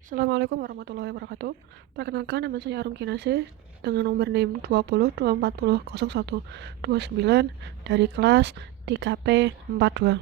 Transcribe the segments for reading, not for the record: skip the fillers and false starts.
Assalamualaikum warahmatullahi wabarakatuh. Perkenalkan, nama saya Arum Kinasih dengan nomor NIM 20 240 0129 dari kelas 3P 42.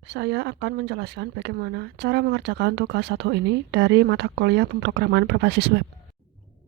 Saya akan menjelaskan bagaimana cara mengerjakan tugas satu ini dari mata kuliah pemrograman berbasis web.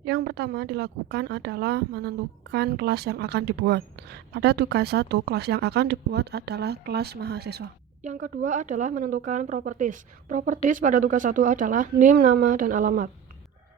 Yang pertama dilakukan adalah menentukan kelas yang akan dibuat. Pada tugas 1, kelas yang akan dibuat adalah kelas mahasiswa. Yang kedua adalah menentukan properties. Properties pada tugas 1 adalah NIM, nama, dan alamat.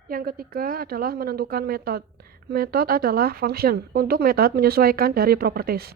Yang ketiga adalah menentukan metode. Metode adalah function. Untuk metode menyesuaikan dari properties.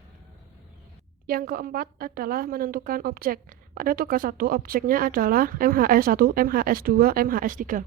Yang keempat adalah menentukan objek. Pada tugas 1, objeknya adalah MHS1, MHS2, MHS3.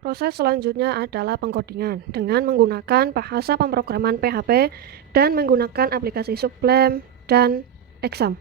Proses selanjutnya adalah pengkodingan dengan menggunakan bahasa pemrograman PHP dan menggunakan aplikasi Sublime dan Exam.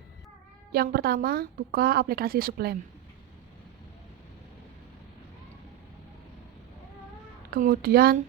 Yang pertama, buka aplikasi Sublime. Kemudian,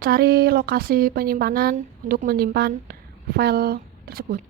cari lokasi penyimpanan untuk menyimpan file tersebut.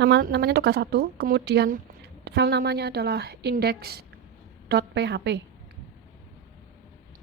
Namanya tugas 1, kemudian file namanya adalah index.php.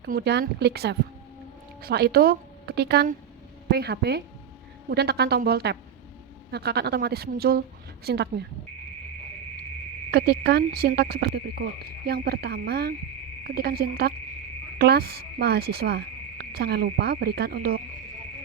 Kemudian klik save. Setelah itu, ketikkan PHP, kemudian tekan tombol tab. Maka akan otomatis muncul sintaknya. Ketikkan sintak seperti berikut. Yang pertama, ketikkan sintak kelas mahasiswa. Jangan lupa berikan untuk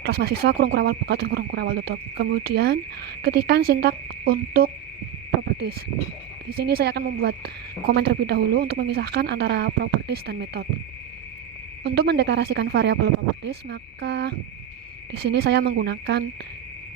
kelas mahasiswa kurung kurawal buka dan kurung kurawal tutup. Kemudian, ketikkan sintak untuk properties. Di sini saya akan membuat komen terlebih dahulu untuk memisahkan antara properties dan method. Untuk mendeklarasikan variabel properties, maka di sini saya menggunakan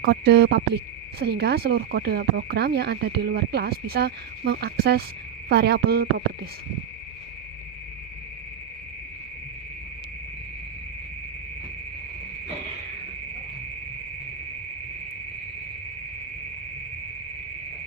kode public, sehingga seluruh kode program yang ada di luar kelas bisa mengakses variabel properties.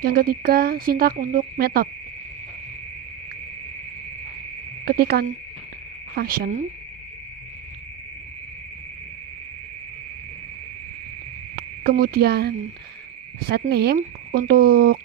Yang ketiga, sintak untuk method. Ketikkan function, kemudian set name untuk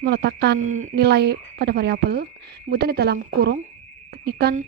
meletakkan nilai pada variabel, kemudian di dalam kurung ketikkan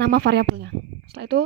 nama variabelnya. Setelah itu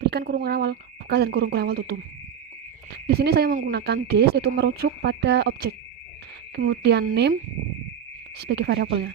berikan kurung kurawal buka dan kurung kurawal tutup. Di sini saya menggunakan this, itu merujuk pada objek. Kemudian name sebagai variabelnya.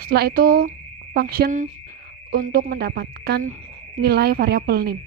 Setelah itu function untuk mendapatkan nilai variabel name.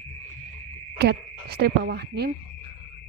Get strip bawah name,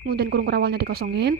kemudian kurung kurawalnya dikosongin.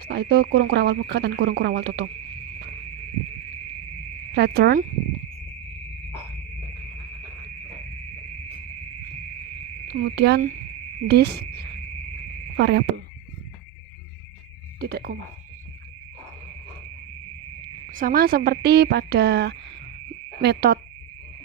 Setelah itu kurung kurawal buka dan kurung kurawal tutup. Return. Kemudian this variable. Titik koma. Sama seperti pada metode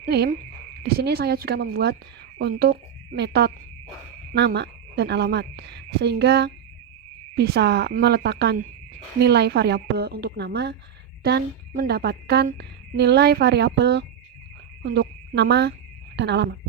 name, di sini saya juga membuat untuk metode nama dan alamat, sehingga bisa meletakkan nilai variabel untuk nama dan mendapatkan nilai variabel untuk nama dan alamat.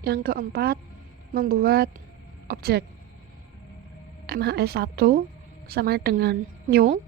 Yang keempat, membuat objek. MHS1 sama dengan new,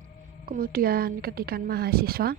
kemudian ketikan mahasiswa,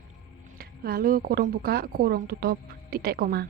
lalu kurung buka, kurung tutup, titik koma.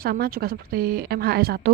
Sama juga seperti MHS1,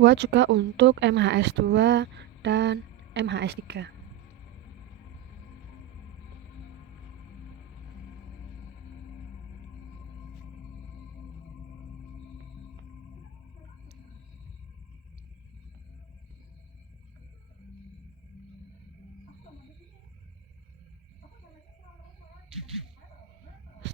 buat juga untuk MHS2 dan MHS3.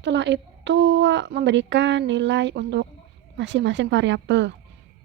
Setelah itu memberikan nilai untuk masing-masing variabel,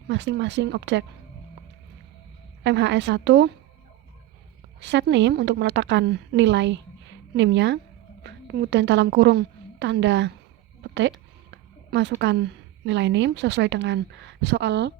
masing-masing objek. MHS1 set name untuk meletakkan nilai name-nya, kemudian dalam kurung tanda petik masukkan nilai name sesuai dengan soal,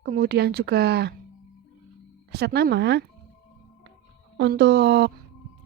kemudian juga set nama untuk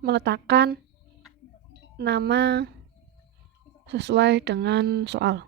meletakkan nama sesuai dengan soal.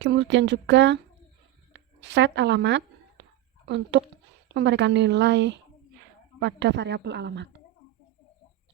Kemudian juga set alamat untuk memberikan nilai pada variabel alamat.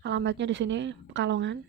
Alamatnya di sini Pekalongan,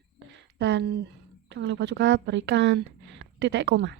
dan jangan lupa juga berikan titik koma.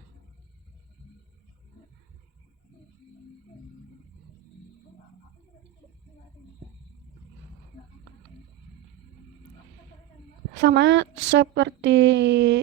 Sama seperti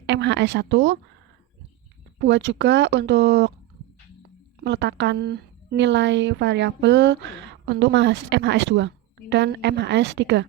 MHS1, buat juga untuk meletakkan nilai variabel untuk MHS2 dan MHS3.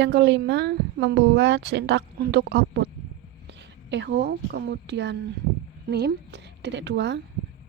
Yang kelima, membuat sintak untuk output. Echo, kemudian name, titik 2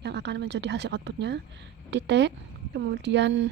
yang akan menjadi hasil outputnya, titik, kemudian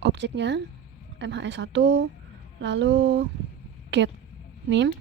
objeknya MHS1, lalu get name,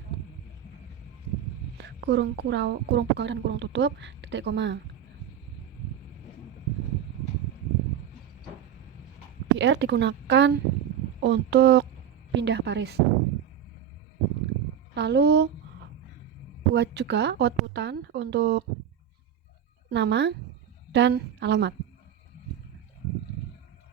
kurung buka dan kurung tutup, titik koma. BR digunakan untuk pindah baris. Lalu buat juga outputan untuk nama dan alamat.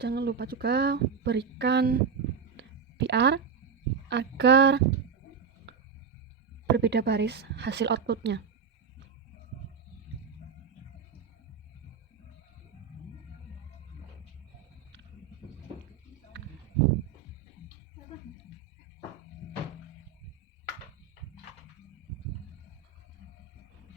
Jangan lupa juga berikan PR agar berbeda baris hasil outputnya.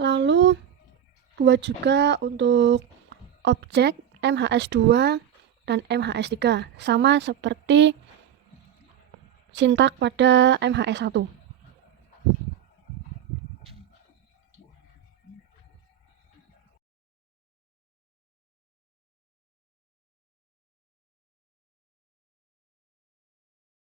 Lalu buat juga untuk objek MHS2 dan MHS3, sama seperti sintak pada MHS1.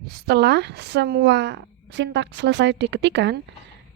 Setelah semua sintak selesai diketikkan,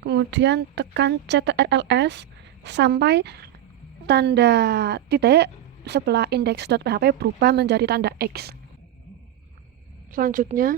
kemudian tekan CTRL-S sampai tanda titik sebelah index.php berubah menjadi tanda X. Selanjutnya,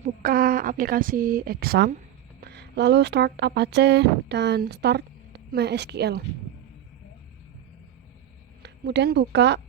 buka aplikasi exam, lalu start Apache dan start MySQL. Kemudian buka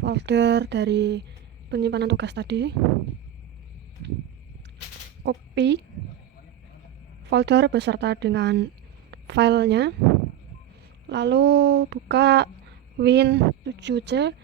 folder dari penyimpanan tugas tadi, copy folder beserta dengan filenya, lalu buka win7c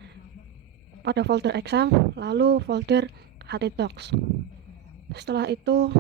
pada folder exam, lalu folder htdocs. Setelah itu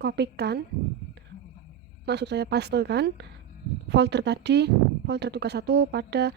pastekan folder tadi, folder tugas 1 pada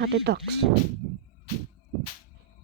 htdocs.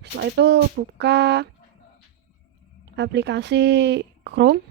Setelah itu buka aplikasi Chrome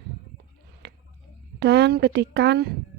dan ketikkan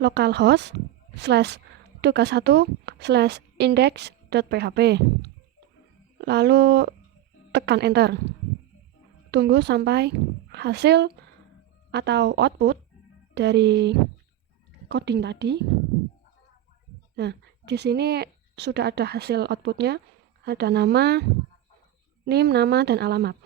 localhost /tugas1/index.php, lalu tekan enter. Tunggu sampai hasil atau output dari coding tadi. Nah, di sini sudah ada hasil outputnya, ada nama, NIM, nama, dan alamat.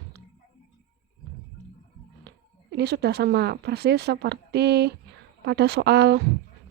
Ini sudah sama persis seperti pada soal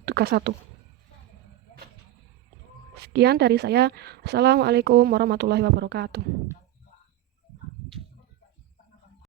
tugas 1. Sekian dari saya. Assalamualaikum warahmatullahi wabarakatuh.